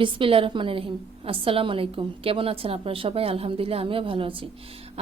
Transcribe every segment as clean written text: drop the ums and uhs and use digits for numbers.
বিসমিল্লাহির রহমানির রহিম। আসসালামু আলাইকুম। কেমন আছেন আপনারা সবাই? আলহামদুলিল্লাহ, আমিও ভালো আছি।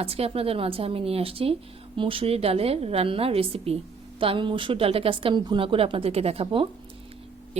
আজকে আপনাদের মাঝে আমি নিয়ে আসছি মুসুরি ডালের রান্নার রেসিপি। তো আমি মুসুর ডালটাকে আজকে ভুনা করে আপনাদেরকে দেখাবো,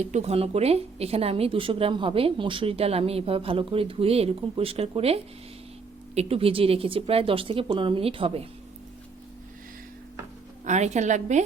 একটু ঘন করে। এখানে আমি 200 গ্রাম হবে মুসুরি ডাল আমি এভাবে ভালো করে ধুয়ে এরকম পরিষ্কার করে একটু ভিজিয়ে রেখেছি, প্রায় 10 থেকে 15 মিনিট হবে। আর এখানে লাগবে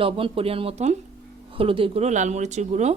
লবণ পরিমাণ মতন, হলুদের গুঁড়ো, লাল মরিচের গুঁড়ো,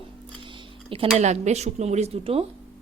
এখানে লাগবে শুকনো মরিচ দুটো,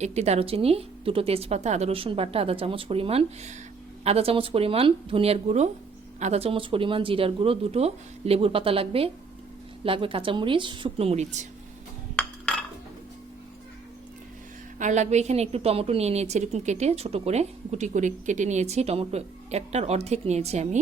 একটি দারুচিনি, দুটো তেজপাতা, আদা রসুন বাটা আধা চামচ পরিমাণ ধনিয়ার গুঁড়ো, আধা চামচ পরিমাণ জিরার গুঁড়ো, দুটো লেবুর পাতা লাগবে কাঁচামরিচ, শুকনো মরিচ। আর লাগবে এখানে একটু টমেটো নিয়ে নিয়েছি, এরকম কেটে ছোট করে গুটি করে কেটে নিয়েছি। টমেটো একটার অর্ধেক নিয়েছি আমি।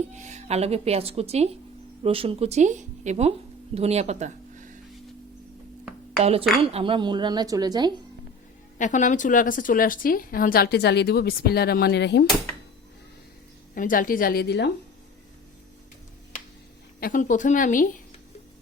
আর লাগবে পেঁয়াজ কুচি, রসুন কুচি এবং ধনিয়া পাতা। তাহলে চলুন আমরা মূল রান্নায় চলে যাই। এখন আমি চুলার কাছে চলে আসছি। এখন জালটি জ্বালিয়ে দিব। বিসমিল্লাহির রহমানির রহিম। আমি জালটি জ্বালিয়ে দিলাম। এখন প্রথমে আমি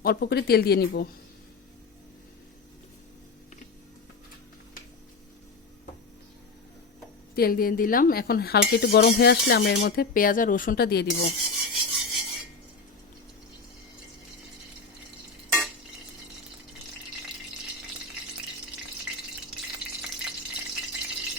অল্প করে তেল দিয়ে নিব। তেল দিয়ে দিলাম। এখন হালকা একটু গরম হয়ে আসলে আমরা এর মধ্যে পেঁয়াজ আর রসুনটা দিয়ে দিব।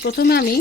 প্রথমে আমি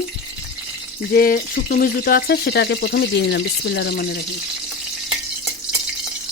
যে শুকনো মরিচ দুটো আছে সেটাকে প্রথমে দিয়ে নিলাম। বিসমিল্লাহির রহমানির রহিম।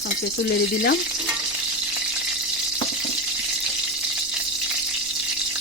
ওকে, একটু নেড়ে দিলাম।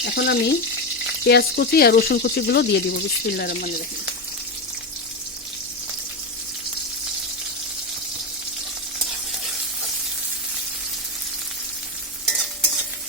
এখন আমি পেঁয়াজ কুচি আর রসুন কুচিগুলো দিয়ে দিব। বিসমিল্লাহির রহমানির রহিম।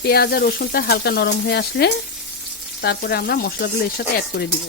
পেঁয়াজ আর রসুনটা হালকা নরম হয়ে আসলে তারপরে আমরা মশলাগুলো এর সাথে অ্যাড করে দিব।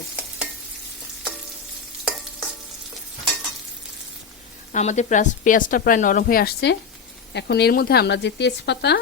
আমাদের পেঁয়াজটা প্রায় নরম হয়ে আসছে। এখন এর মধ্যে আমরা যে তেজপাতা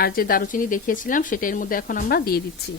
আর যে দারুচিনি দেখিয়েছিলাম সেটা এর মধ্যে এখন আমরা দিয়ে দিচ্ছি।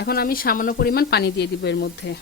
এখন আমি সামান্য পরিমাণ পানি দিয়ে দিব এর মধ্যে।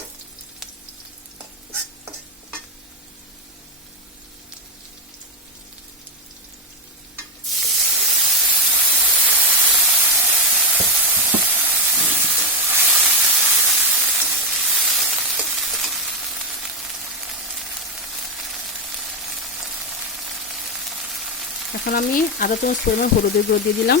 এখন আমি আধা চামচ পরিমাণ হলুদের গুঁড়ো দিয়ে দিলাম।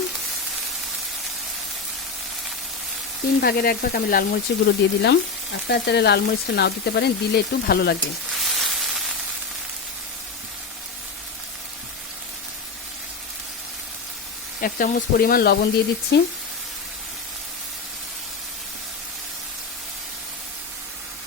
3 ভাগের 1 ভাগ আমি লাল মরিচের গুঁড়ো দিয়ে দিলাম। আপনারা চাইলে লাল মরিচটা নাও দিতে পারেন, দিলে একটু ভালো লাগে। এক চামচ পরিমাণ লবণ দিয়ে দিচ্ছি।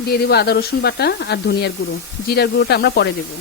দিয়ে দেবো আদা রসুন বাটা আর ধনিয়ার গুঁড়ো। জিরার গুঁড়োটা আমরা পরে দেব।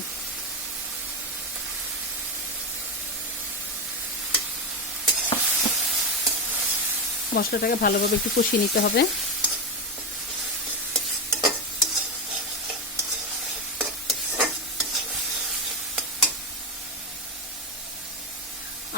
মশলাটাকে ভালোভাবে একটু কষিয়ে নিতে হবে।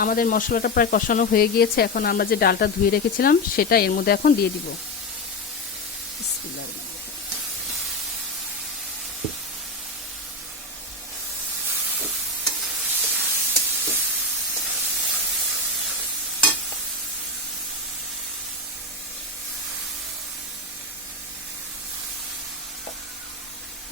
আমাদের মশলাটা প্রায় কষানো হয়ে গিয়েছে। এখন আমরা যে ডালটা ধুয়ে রেখেছিলাম সেটা এর মধ্যে এখন দিয়ে দিব।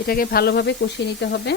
এটাকে ভালোভাবে কষিয়ে নিতে হবে।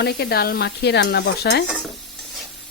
অনেকে ডাল মাখিয়ে রান্না বসায়,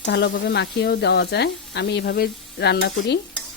ভালোভাবে মাখিয়েও দেওয়া যায়। আমি এভাবে রান্না করি,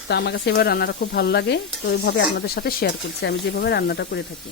তো আমার কাছে এবার রান্নাটা খুব ভালো লাগে, তো ওইভাবে আপনাদের সাথে শেয়ার করছি আমি যেভাবে রান্নাটা করে থাকি।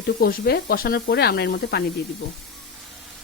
একটু কষানোর পরে আমরা এর মধ্যে পানি দিয়ে দিব।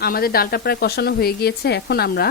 আমাদের ডালটা প্রায় কষানো হয়ে গিয়েছে। এখন আমরা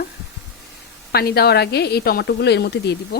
পানি দেওয়ার আগে এই টমেটোগুলো এর মধ্যে দিয়ে দিব।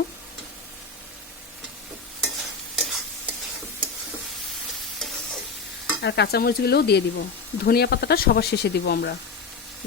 আর কাঁচামরিচগুলোও দিয়ে দিব। ধনিয়া পাতাটা সবার শেষে দিব। আমরা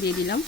দিয়ে দিলাম।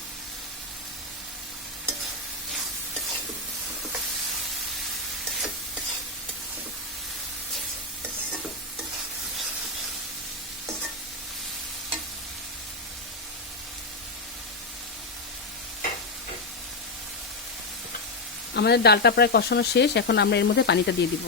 আমাদের ডালটা প্রায় কষানো শেষ। এখন আমরা এর মধ্যে পানিটা দিয়ে দিব।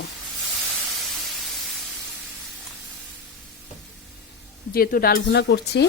যেহেতু ডাল ভুনা করছি,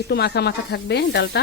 একটু মাখা মাখা থাকবে ডালটা,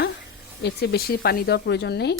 এর চেয়ে বেশি পানি দেওয়ার প্রয়োজন নেই।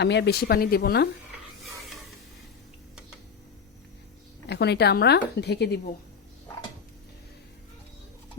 আমি আর বেশি পানি দেব না। এখন এটা আমরা ঢেকে দিব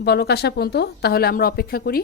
বলক আসা পর্যন্ত। তাহলে আমরা অপেক্ষা করি।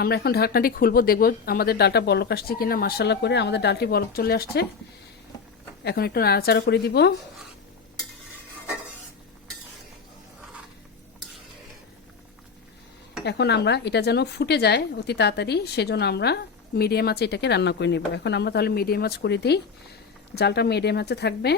আমরা এখন ঢাকনাটি খুলবো, দেখব আমাদের ডালটা বলক আসছে কিনা। মাশাআল্লাহ করে আমাদের ডালটি বলক চলে আসছে। এখন একটু নাড়াচাড়া করে দিব। এখন আমরা এটা যেন ফুটে যায় অতি তাড়াতাড়ি, সেজন্য আমরা মিডিয়াম আঁচে এটাকে রান্না করে নেব। এখন আমরা তাহলে মিডিয়াম আঁচ করে দিই, জালটা মিডিয়াম আঁচে থাকবে।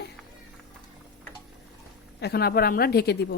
এখন আবার আমরা ঢেকে দিব।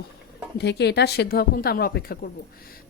ঢেকে এটা সেদ্ধ হওয়া পর্যন্ত আমরা অপেক্ষা করব।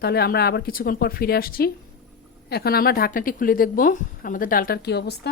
তাহলে আমরা আবার কিছুক্ষণ পর ফিরে আসছি। এখন আমরা ঢাকনাটি খুলে দেখব আমাদের ডালটার কি অবস্থা।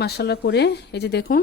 মাশাআল্লাহ করে এই যে দেখুন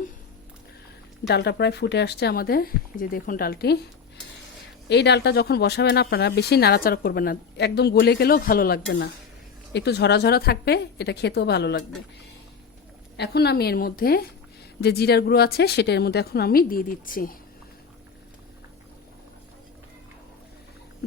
ডালটা প্রায় ফুটে আসছে আমাদের। এই যে দেখুন ডালটি। এই ডালটা যখন বসাবেন আপনারা বেশি নাড়াচাড়া করবেন না, একদম গলে গেলেও ভালো লাগবে না, একটু ঝরা ঝরা থাকবে, এটা খেতেও ভালো লাগবে। এখন আমি এর মধ্যে যে জিরার গুঁড়ো আছে সেটা এর মধ্যে এখন আমি দিয়ে দিচ্ছি।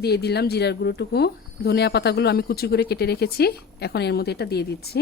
দিয়ে দিলাম জিরার গুঁড়োটুকু। ধনিয়া পাতাগুলো আমি কুচি করে কেটে রেখেছি, এখন এর মধ্যে এটা দিয়ে দিচ্ছি।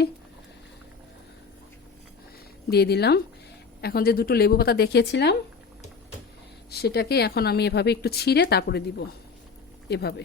দিয়ে দিলাম। এখন যে দুটো লেবু পাতা দেখিয়েছিলাম সেটাকে এখন আমি এভাবে একটু ছিঁড়ে তারপরে দিব। এভাবে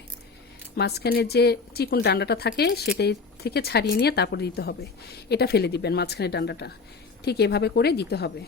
মাঝখানে যে চিকন ডান্ডাটা থাকে সেটাই থেকে ছাড়িয়ে নিয়ে তারপরে দিতে হবে। এটা ফেলে দিবেন মাঝখানে ডান্ডাটা, ঠিক এভাবে করে দিতে হবে।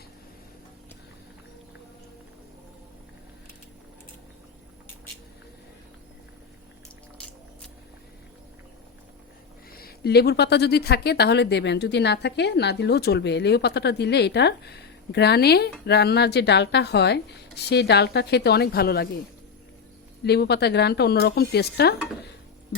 লেবুর পাতা যদি থাকে তাহলে দেবেন, যদি না থাকে না দিলেও চলবে। লেবু পাতাটা দিলে এটা গ্রানে রান্নার যে ডালটা হয় সেই ডালটা খেতে অনেক ভালো লাগে। লেবু পাতা গ্রানটা অন্যরকম টেস্টটা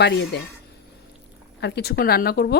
বাড়িয়ে দেয়। আর কিছুক্ষণ রান্না করব,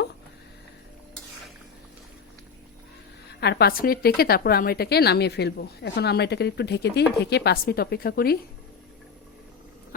আর 5 মিনিট রেখে তারপর আমরা এটাকে নামিয়ে ফেলবো। এখন আমরা এটাকে একটু ঢেকে দিই, ঢেকে 5 মিনিট অপেক্ষা করি।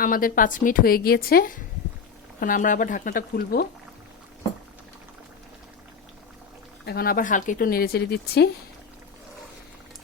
আমাদের 5 মিনিট হয়ে গিয়েছে। এখন আমরা আবার ঢাকনাটা খুলবো। এখন আবার হালকা একটু নেড়ে চেড়ে দিচ্ছি।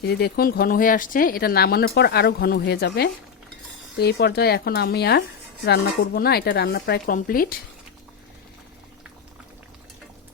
এই যে দেখুন ঘন হয়ে আসছে, এটা নামানোর পর আরও ঘন হয়ে যাবে। তো এই পর্যায়ে এখন আমি আর রান্না করব না, এটা রান্না প্রায় কমপ্লিট।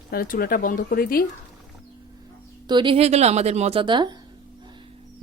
তাহলে চুলাটা বন্ধ করে দিই। তৈরি হয়ে গেল আমাদের মজাদার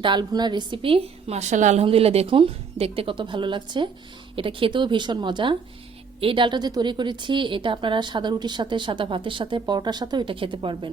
ডাল ভুনার রেসিপি। মাশাআল্লাহ আলহামদুলিল্লাহ, দেখুন দেখতে কত ভালো লাগছে, এটা খেতেও ভীষণ মজা। এই ডালটা যে তৈরি করেছি এটা আপনারা সাদা রুটির সাথে, সাদা ভাতের সাথে, পরোটার সাথেও এটা খেতে পারবেন,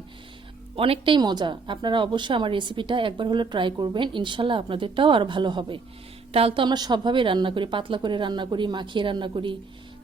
অনেকটাই মজা। আপনারা অবশ্যই আমার রেসিপিটা একবার হলো ট্রাই করবেন, ইনশাল্লাহ আপনাদেরটাও আরও ভালো হবে। ডাল তো আমরা সবভাবেই রান্না করি, পাতলা করে রান্না করি, মাখিয়ে রান্না করি,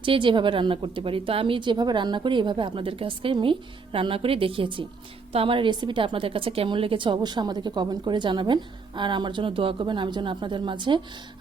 যে যেভাবে রান্না করতে পারি। তো আমি যেভাবে রান্না করি এভাবে আপনাদের কাছে আমি রান্না করে দেখিয়েছি। তো আমার রেসিপিটা আপনাদের কাছে কেমন লেগেছে অবশ্যই আমাদেরকে কমেন্ট করে জানাবেন, আর আমার জন্য দোয়া করবেন আমি যেন আপনাদের মাঝে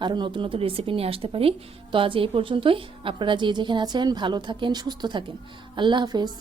আরও নতুন নতুন রেসিপি নিয়ে আসতে পারি। তো আজ এই পর্যন্তই। আপনারা যে যেখানে আছেন ভালো থাকেন, সুস্থ থাকেন। আল্লাহ হাফেজ।